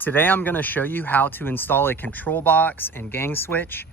Today I'm going to show you how to install a control box and gang switch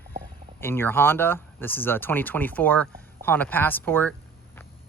in your Honda. This is a 2024 Honda Passport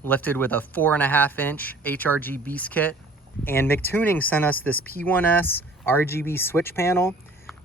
lifted with a 4.5-inch HRG Beast kit. And MICTUNING sent us this P1S RGB switch panel.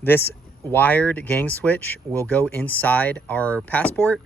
This wired gang switch will go inside our Passport,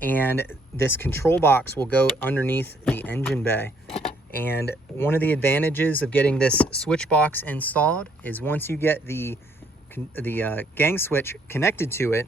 and this control box will go underneath the engine bay. And one of the advantages of getting this switch box installed is once you get the gang switch connected to it,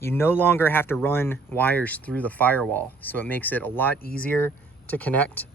you no longer have to run wires through the firewall. So it makes it a lot easier to connect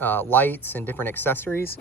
lights and different accessories.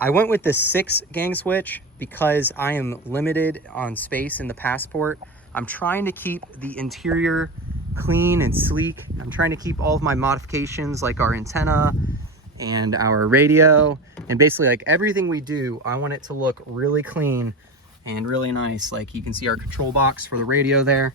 I went with the 6 gang switch because I am limited on space in the Passport. I'm trying to keep the interior clean and sleek. I'm trying to keep all of my modifications, like our antenna and our radio, and basically like everything we do, I want it to look really clean and really nice. Like you can see our control box for the radio there.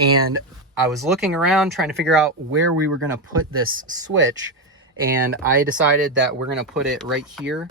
And I was looking around trying to figure out where we were gonna put this switch, and I decided that we're gonna put it right here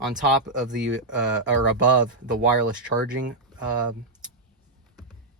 on top of the, or above the wireless charging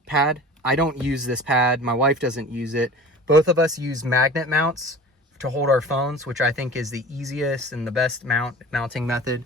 pad. I don't use this pad, my wife doesn't use it. Both of us use magnet mounts to hold our phones, which I think is the easiest and the best mounting method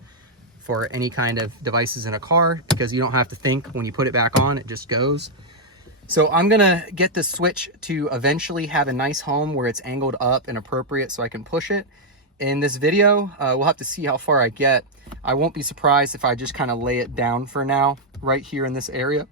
for any kind of devices in a car, because you don't have to think when you put it back on, it just goes. So I'm gonna get the switch to eventually have a nice home where it's angled up and appropriate so I can push it. In this video, we'll have to see how far I get. I won't be surprised if I just kind of lay it down for now, right here in this area.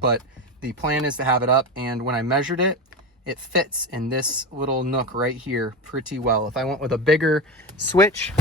But the plan is to have it up, and when I measured it, it fits in this little nook right here pretty well. If I went with a bigger switch,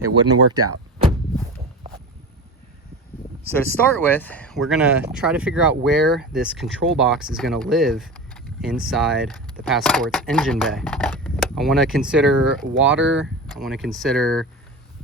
it wouldn't have worked out. So to start with, we're gonna try to figure out where this control box is gonna live inside the Passport's engine bay. I wanna consider water, I wanna consider,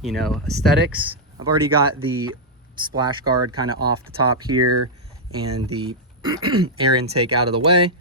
you know, aesthetics. I've already got the splash guard kind of off the top here and the air intake out of the way.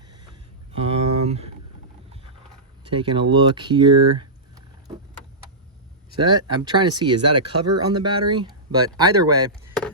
Taking a look here. I'm trying to see, is that a cover on the battery? But either way,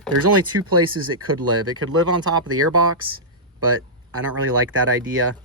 there's only 2 places it could live. It could live on top of the airbox, but I don't really like that idea.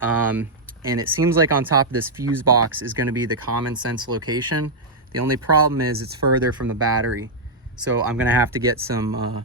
And it seems like on top of this fuse box is gonna be the common sense location. The only problem is it's further from the battery. So I'm gonna have to get some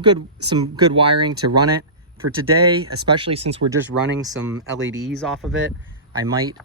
good wiring to run it. For today, especially since we're just running some LEDs off of it, I might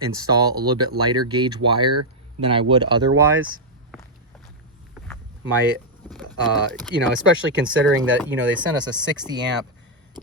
install a little bit lighter gauge wire than I would otherwise. You know, especially considering that, you know, they sent us a 60 amp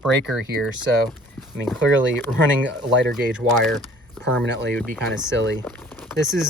breaker here. So, I mean, clearly running lighter gauge wire permanently would be kind of silly. This is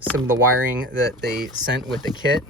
some of the wiring that they sent with the kit.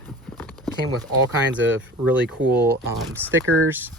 Came with all kinds of really cool stickers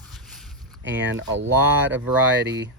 and a lot of variety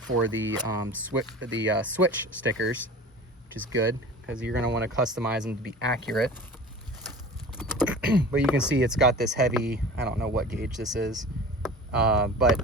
for the switch stickers, which is good because you're going to want to customize them to be accurate. But you can see it's got this heavy, I don't know what gauge this is, but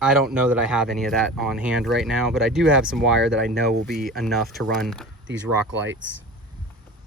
I don't know that I have any of that on hand right now, but I do have some wire that I know will be enough to run these rock lights.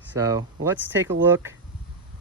So let's take a look.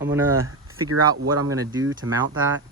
I'm gonna figure out what I'm gonna do to mount that.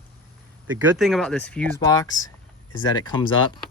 The good thing about this fuse box is that it comes up,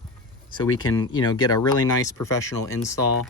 so we can, you know, get a really nice professional install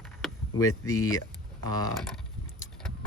with the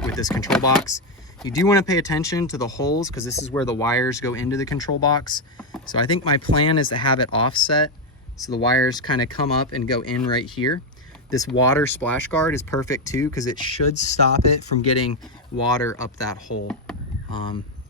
with this control box. You do want to pay attention to the holes because this is where the wires go into the control box. So I think my plan is to have it offset so the wires kind of come up and go in right here. This water splash guard is perfect too because it should stop it from getting water up that hole.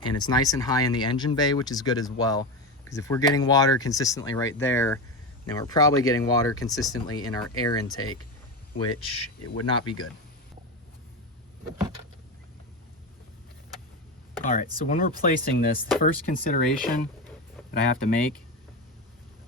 And it's nice and high in the engine bay, which is good as well. Because if we're getting water consistently right there, then we're probably getting water consistently in our air intake, which it would not be good. All right, so when we're placing this, the first consideration that I have to make,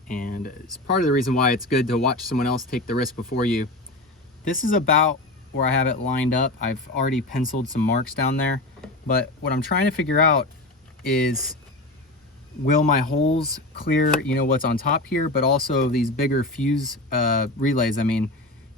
and it's part of the reason why it's good to watch someone else take the risk before you, this is about where I have it lined up. I've already penciled some marks down there, but what I'm trying to figure out is, will my holes clear, you know, what's on top here, but also these bigger fuse relays, I mean,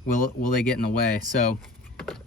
will they get in the way? So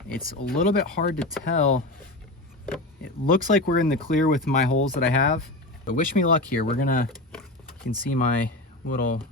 it's a little bit hard to tell It looks like we're in the clear with my holes that I have, but wish me luck here. You can see my little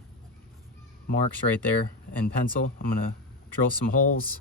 marks right there in pencil. I'm gonna drill some holes.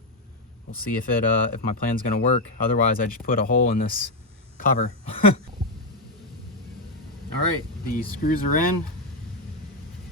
We'll see if my plan's gonna work. Otherwise, I just put a hole in this cover. All right, the screws are in.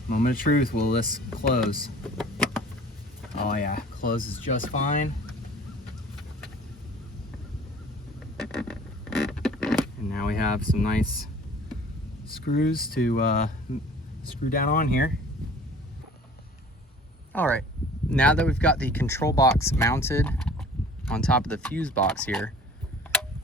Moment of truth, will this close? Oh yeah, closes just fine. And now we have some nice screws to screw down on here. All right, now that we've got the control box mounted on top of the fuse box here,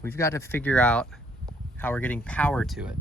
we've got to figure out how we're getting power to it.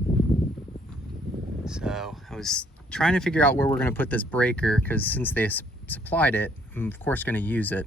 So I was trying to figure out where we're going to put this breaker, because since they supplied it, I'm of course going to use it.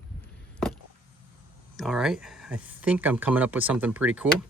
All right, I think I'm coming up with something pretty cool.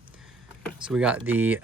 So we got the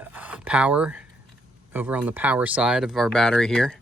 power over on the power side of our battery here.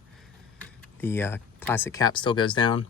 The plastic cap still goes down,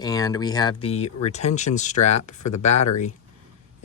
and we have the retention strap for the battery.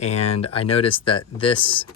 And I noticed that this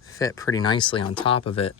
fit pretty nicely on top of it.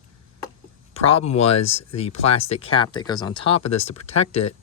Problem was the plastic cap that goes on top of this to protect it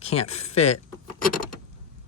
can't fit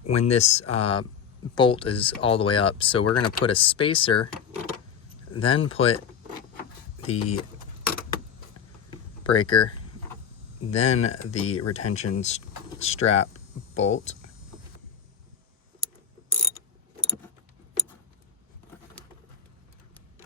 when this bolt is all the way up. So we're gonna put a spacer, then put the breaker, then the retention strap bolt.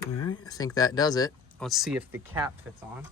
All right, I think that does it. Let's see if the cap fits on.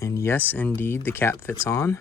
And yes, indeed, the cap fits on.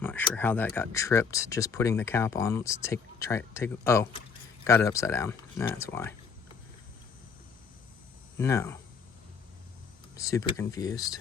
I'm not sure how that got tripped just putting the cap on. Let's oh, got it upside down. That's why. No. Super confused.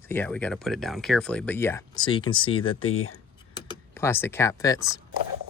So yeah, we got to put it down carefully, but yeah, so you can see that the plastic cap fits.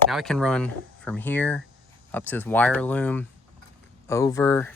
Now I can run from here up to this wire loom, over,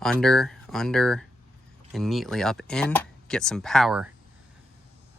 under, and neatly up in, get some power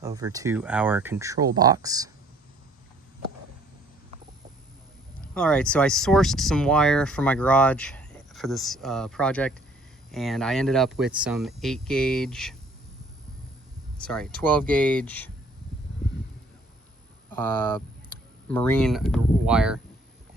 over to our control box. All right, so I sourced some wire from my garage for this project, and I ended up with some 12 gauge marine wire.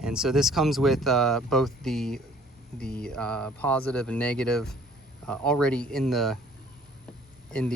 And so this comes with both the positive and negative already in the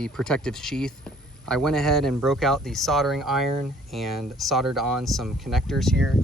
protective sheath. I went ahead and broke out the soldering iron and soldered on some connectors here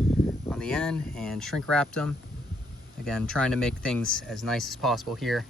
on the end and shrink wrapped them. Again, trying to make things as nice as possible here.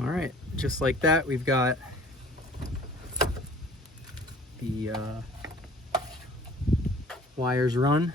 All right, just like that, we've got the wires run.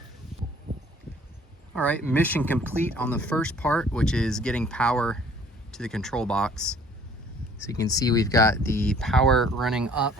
All right, mission complete on the first part, which is getting power to the control box. So you can see we've got the power running up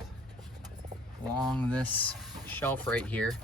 along this shelf right here,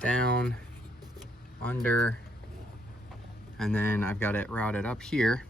down, under, and then I've got it routed up here.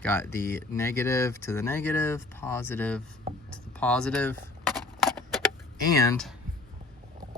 Got the negative to the negative, positive to the positive, and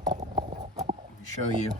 let me show you,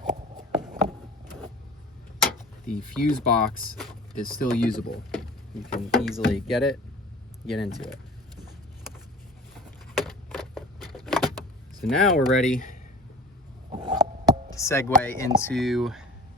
the fuse box is still usable. You can easily get into it. So now we're ready to segue into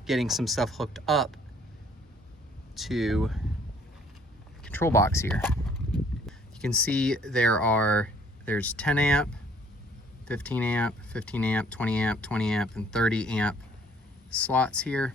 getting some stuff hooked up to control box here. You can see there's 10 amp, 15 amp, 15 amp, 20 amp, 20 amp, and 30 amp slots here.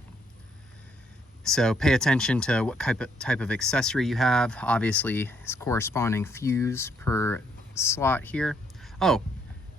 So pay attention to what type of accessory you have. Obviously, it's corresponding fuse per slot here. Oh,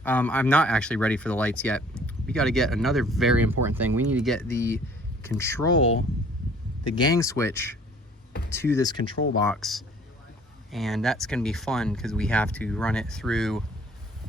I'm not actually ready for the lights yet. We got to get another very important thing. We need to get the control, the gang switch to this control box. And that's going to be fun because we have to run it through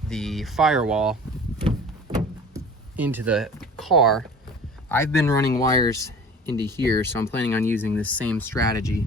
the Firewall into the car. I've been running wires into here, so I'm planning on using this same strategy.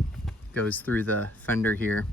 Goes through the fender here,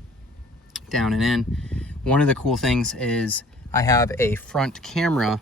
down and in. One of the cool things is I have a front camera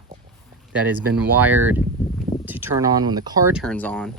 that has been wired to turn on when the car turns on,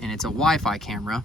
and it's a Wi-Fi camera,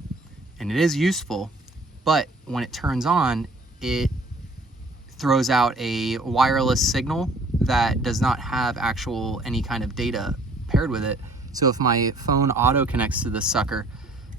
and it is useful, but when it turns on, it throws out a wireless signal that does not have any kind of data paired with it. So if my phone auto connects to this sucker,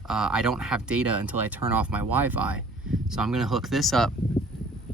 I don't have data until I turn off my Wi-Fi. So I'm gonna hook this up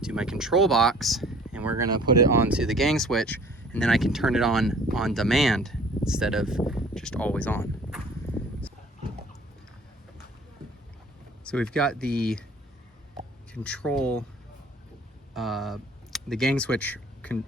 to my control box, and we're gonna put it onto the gang switch, and then I can turn it on demand instead of just always on. So we've got the control, the gang switch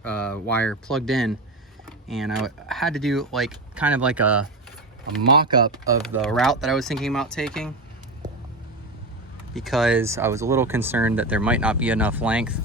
wire plugged in, and I had to do kind of like a mock-up of the route that I was thinking about taking, because I was a little concerned that there might not be enough length.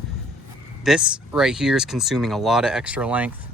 This right here is consuming a lot of extra length,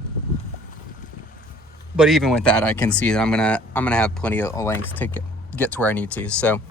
but even with that, I can see that I'm gonna have plenty of length to get to where I need to. So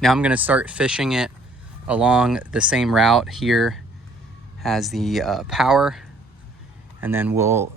now I'm gonna start fishing it along the same route. Here has the power, and then we'll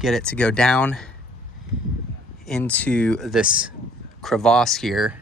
get it to go down into this crevasse here,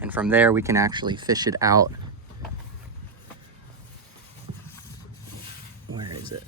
and from there we can actually fish it out. Where is it?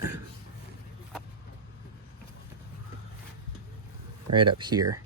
Right up here.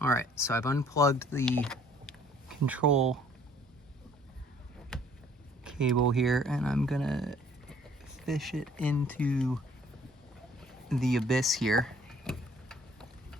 All right, so I've unplugged the control cable here, and I'm gonna fish it into the abyss here.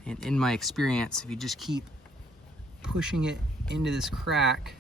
And in my experience, if you just keep pushing it into this crack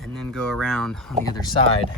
and then go around on the other side,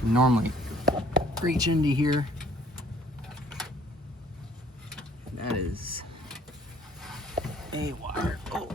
you normally reach into here. And that is a wire. Oh,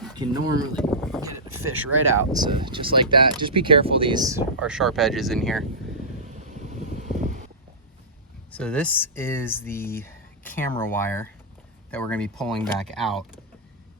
you can normally get it to fish right out. So just like that. Just be careful, these are sharp edges in here. So this is the camera wire that we're going to be pulling back out.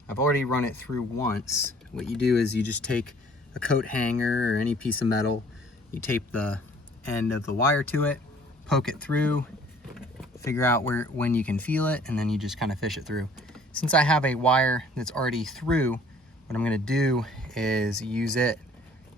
I've already run it through once. What you do is you just take a coat hanger or any piece of metal, you tape the end of the wire to it, poke it through, figure out when you can feel it, and then you just kind of fish it through. Since I have a wire that's already through, what I'm going to do is use it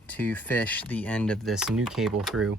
to fish the end of this new cable through,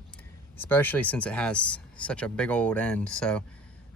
especially since it has such a big old end. So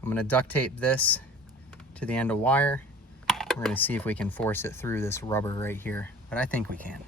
I'm going to duct tape this to the end of wire. We're going to see if we can force it through this rubber right here, but I think we can.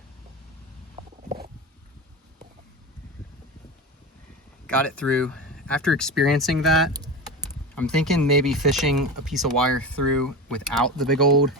Got it through. After experiencing that, I'm thinking maybe fishing a piece of wire through without the big old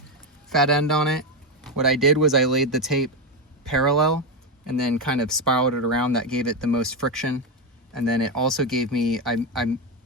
fat end on it. What I did was I laid the tape parallel and then kind of spiraled it around. That gave it the most friction. And then it also gave me,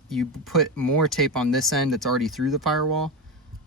you put more tape on this end that's already through the firewall,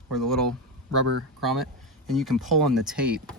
or the little rubber grommet, and you can pull on the tape.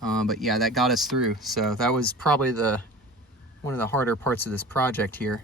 But yeah, that got us through. So that was probably one of the harder parts of this project here.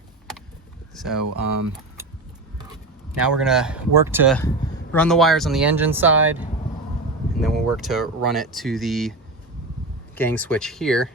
So now we're gonna work to run the wires on the engine side, and then we'll work to run it to the gang switch here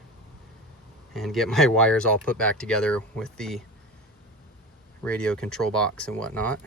and get my wires all put back together with the radio control box and whatnot.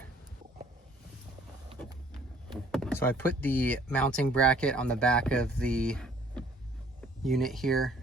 So I put the mounting bracket on the back of the unit here.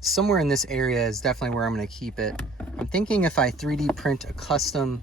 Somewhere in this area is definitely where I'm going to keep it. I'm thinking if I 3D print a custom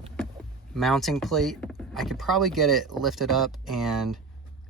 mounting plate I could probably get it lifted up and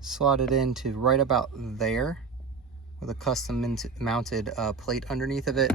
slotted into right about there with a custom mounted plate underneath of it.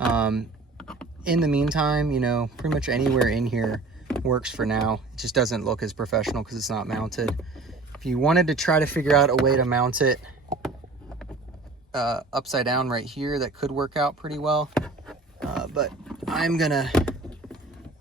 In the meantime, you know, pretty much anywhere in here works for now. It just doesn't look as professional because it's not mounted. If you wanted to try to figure out a way to mount it upside down right here, that could work out pretty well. But I'm gonna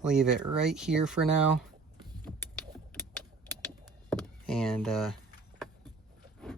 leave it right here for now. And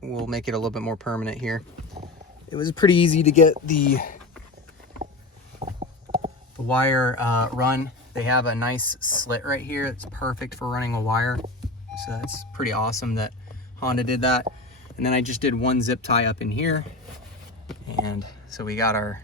we'll make it a little bit more permanent here. It was pretty easy to get the wire run. They have a nice slit right here. It's perfect for running a wire. So that's pretty awesome that Honda did that. And then I just did one zip tie up in here. And so we got our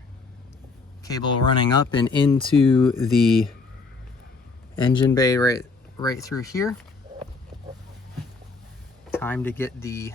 cable running up and into the engine bay right through here. Time to get the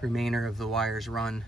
remainder of the wires run.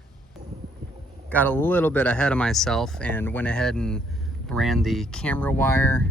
Got a little bit ahead of myself and went ahead and ran the camera wire.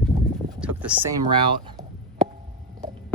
Took the same route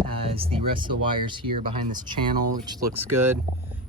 as the rest of the wires here behind this channel, which looks good.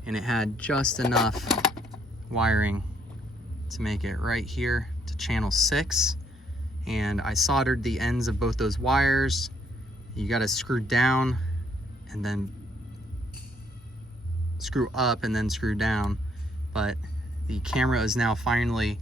And it had just enough wiring to make it right here to channel 6. And I soldered the ends of both those wires. You got to screw down and then screw up and then screw down. But the camera is now finally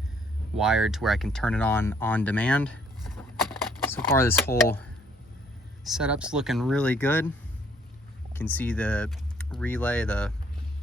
wired to where I can turn it on demand. So far this whole setup's looking really good. You can see the relay, the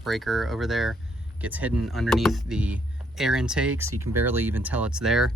breaker over there gets hidden underneath the air intake, so you can barely even tell it's there.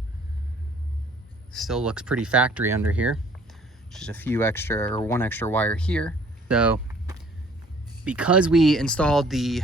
Still looks pretty factory under here. Just a few extra, or one extra wire here. So because we installed the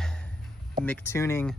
MICTUNING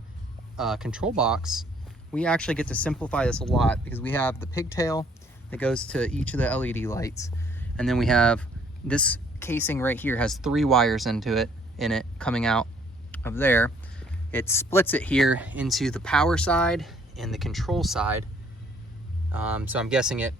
control box, we actually get to simplify this a lot, because we have the pigtail that goes to each of the LED lights, and then we have this casing right here has 3 wires in it coming out of there. It splits it here into the power side and the control side. So I'm guessing it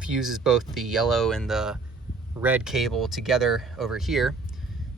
fuses both the yellow and the red cable together over here.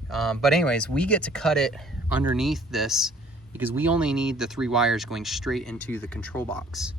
But anyways, we get to cut it underneath this because we only need the 3 wires going straight into the control box.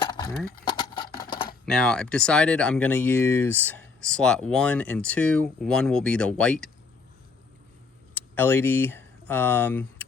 All right. Now I've decided I'm gonna use slot 1 and 2. 1 will be the white LED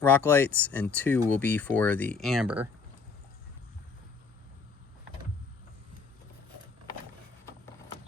rock lights, and 2 will be for the amber.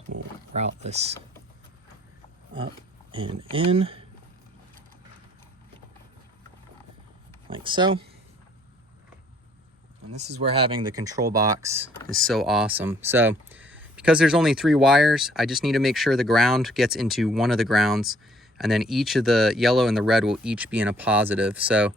We'll route this up and in like so. And this is where having the control box is so awesome. So because there's only 3 wires, I just need to make sure the ground gets into one of the grounds, and then each of the yellow and the red will each be in a positive. So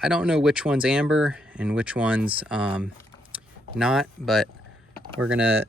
I don't know which one's amber and which one's not, but we're gonna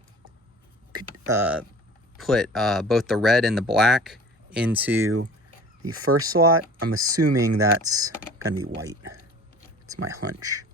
put both the red and the black into the first slot. I'm assuming that's gonna be white. It's my hunch.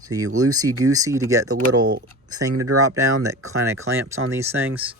So you loosey-goosey to get the little thing to drop down that kind of clamps on these things.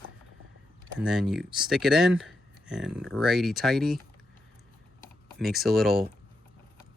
And then you stick it in and righty-tighty. Makes a little,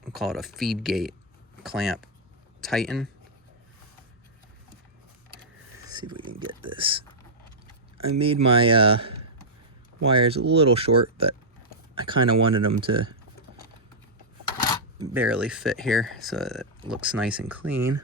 we'll call it a feed gate clamp tighten. Let's see if we can get this. I made my wires a little short, but I kind of wanted them to barely fit here so that it looks nice and clean.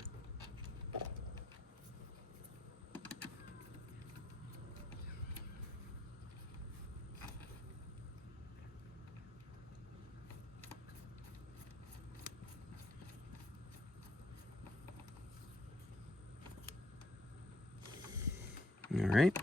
All right.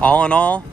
All in all,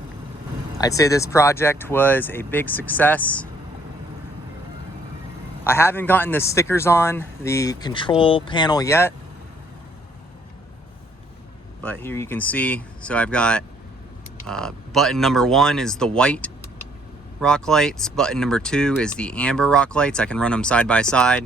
I'd say this project was a big success. I haven't gotten the stickers on the control panel yet, but here you can see, so I've got button number 1 is the white rock lights, button number 2 is the amber rock lights. I can run them side by side.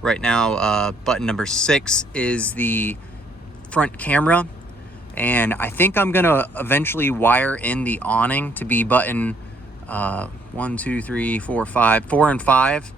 Right now, button number 6 is the front camera, And I think I'm gonna eventually wire in the awning to be button 1, 2, 3, 4, 5, 4 and 5.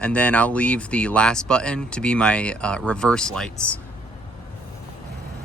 And then I'll leave the last button to be my reverse lights.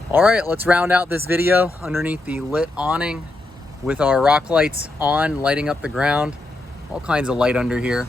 All right, let's round out this video underneath the lit awning with our rock lights on, lighting up the ground. All kinds of light under here.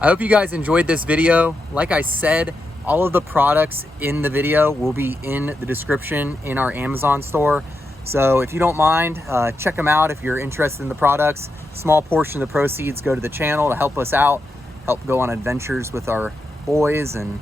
I hope you guys enjoyed this video. Like I said, all of the products in the video will be in the description in our Amazon store. So if you don't mind, check them out if you're interested in the products. Small portion of the proceeds go to the channel to help us out, help go on adventures with our boys, and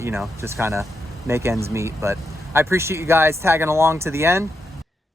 you know, just kind of make ends meet. But I appreciate you guys tagging along to the end.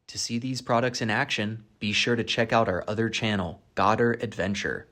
To see these products in action, be sure to check out our other channel, Goddard Adventure.